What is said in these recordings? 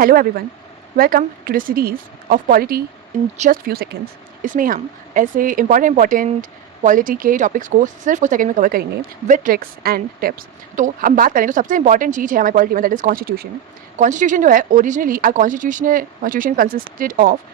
Hello everyone, welcome to the series of polity in just few seconds. इसमें हम ऐसे important polity के topics को सिर्फ कुछ सेकंड में कवर करेंगे विद ट्रिक्स एंड टिप्स। तो हम बात करें तो सबसे इंपॉर्टेंट चीज़ है हमारी पॉलिटी में, दैट इज़ कॉन्स्टिट्यूशन। कॉन्स्टिट्यूशन जो है originally constitution consisted of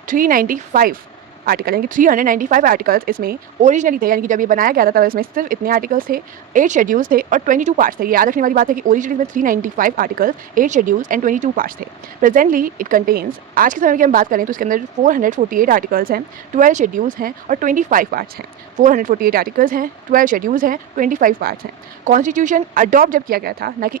395 article, यानी कि 395 आर्टिकल्स इसमें ओरिजिनली थे, यानी कि जब ये बनाया गया था तब इसमें सिर्फ इतने आर्टिकल्स थे, 8 शेड्यूल्स थे और 22 पार्ट्स थे। ये याद रखने वाली बात है कि ओरिजिनली में 395 आर्टिकल्स, 8 शेड्यूल्स एंड 22 पार्ट्स थे। प्रेजेंटली इट कंटेन्स, आज के समय की हम बात करें तो इसके अंदर 448 आर्टिकल्स हैं, 12 शेड्यूल्स हैं और 25 पार्ट्स हैं। 448 आर्टिकल्स हैं, 12 शेड्यूल्स हैं, 25 पार्ट्स हैं। कॉन्स्टिट्यूशन अडॉप्ट जब किया गया था, ना कि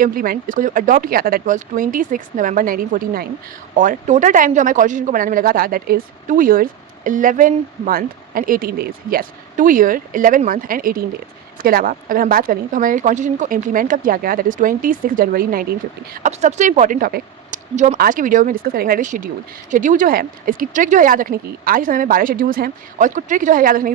इम्प्लीमेंट, इसको जो अडॉप्ट किया था दैट वाज 26 नवंबर 1949 और टोटल टाइम जो हमारे कॉन्स्टिट्यूशन को बनाने में लगा था that is 2 years 11 month and 18 days। yes, 2 year 11 month and 18 days। इसके अलावा अगर हम बात करें तो हमारे कॉन्स्टिट्यूशन को इम्प्लीमेंट कब किया गया, दैट इज़ 26 जनवरी 1950। अब सबसे इंपॉर्टेंट टॉपिक जो हम आज के वीडियो में डिस्कस करेंगे दैट इज़ शेड्यूल। शेड्यूल जो है, इसकी ट्रिक जो है याद रखने की, आज के समय में 12 शेड्यूल्स हैं और इसको ट्रिक जो है याद रखने की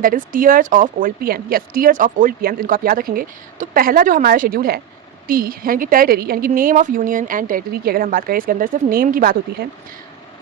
that is tears of old PM. Yes, tears of old PM, इनको आप याद रखेंगे। तो पहला जो हमारा शेड्यूल है टी, यानी कि टेरिटरी, यानी कि name of union and territory की अगर हम बात करें, इसके अंदर सिर्फ नेम की बात होती है।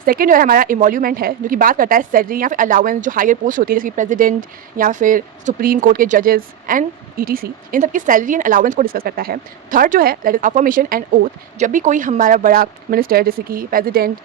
सेकंड जो है हमारा इमोल्यूमेंट है, जो कि बात करता है सैलरी या फिर अलाउंस जो हायर पोस्ट होती है, जैसे कि प्रेसिडेंट या फिर सुप्रीम कोर्ट के जजेस एंड ईटीसी, इन सब की सैलरी एंड अलाउंस को डिस्कस करता है। थर्ड जो है that is affirmation and oath, जब भी कोई हमारा बड़ा मिनिस्टर जैसे कि प्रेसिडेंट,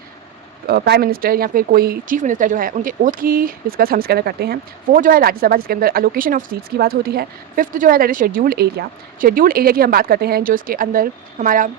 प्राइम मिनिस्टर या फिर कोई चीफ मिनिस्टर जो है, उनके ओथ की डिस्कस हम इसके अंदर करते हैं। फोर्थ जो है राज्यसभा, जिसके अंदर अलोकेशन ऑफ सीट्स की बात होती है। फिफ्थ जो है that is scheduled area. Scheduled area की हम बात करते हैं जो इसके अंदर हमारा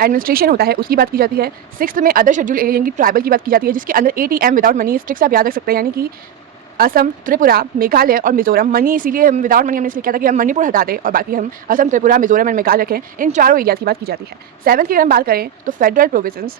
एडमिनिस्ट्रेशन होता है, उसकी बात की जाती है। सिक्स्थ में अदर शेड्यूल एरिया, यानी कि ट्राइबल की बात की जाती है, जिसके अंदर ATM विदाउट मनी, इस ट्रिक से आप याद रख सकते हैं, यानी कि असम, त्रिपुरा, मेघालय और मिजोरम। मनी इसीलिए हम विदाउट मनी हमने इसलिए किया था कि हम मणिपुर हटा दें और बाकी हम असम, त्रिपुरा, मिजोरम एंड मेघालय रखें। इन चारों एरियाज की बात की जाती है। सेवंथ की अगर हम बात करें तो फेडरल प्रोविजंस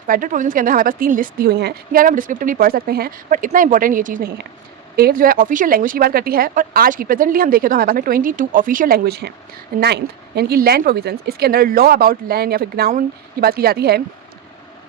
के अंदर हमारे पास 3 लिस्ट दी हुई हैं, या हम डिस्क्रिप्टिवली पढ़ सकते हैं, बट इतना इंपॉर्टेंट ये चीज़ नहीं है। एट्थ जो है ऑफिशियल लैंग्वेज की बात करती है और आज की प्रेजेंटली हम देखें तो हमारे पास में 22 ऑफिशियल लैंग्वेज हैं। नाइन्थ यानी कि लैंड प्रोविजंस, इसके अंदर लॉ अबाउट लैंड या फिर ग्राउंड की बात की जाती है।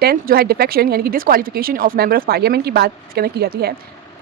10th जो है डिफेक्शन, यानी कि disqualification of member of parliament की बात इसके अंदर की जाती है।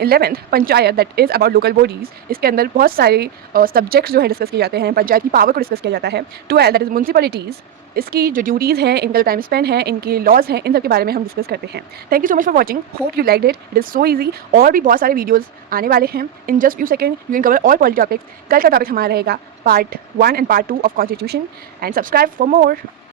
11th panchayat, that is about local bodies, इसके अंदर बहुत सारे सब्जेक्ट्स जो है डिस्कस किए जाते हैं, पंचायत की पावर को डिस्कस किया जाता है। 12th दैट इज़ म्यूनसिपलिटीज़, इसकी जो ड्यूटीज़ हैं, इनका टाइम स्पेंड है, इनके लॉज हैं, इन सब के बारे में हम डिस्कस करते हैं। Thank you so much for watching, hope you liked it, it is so easy. और भी बहुत सारे वीडियोज़ आने वाले हैं इन just few second, you can cover all polity topics. कल का टॉपिक हमारा रहेगा part 1 and part 2 of constitution, and subscribe for more.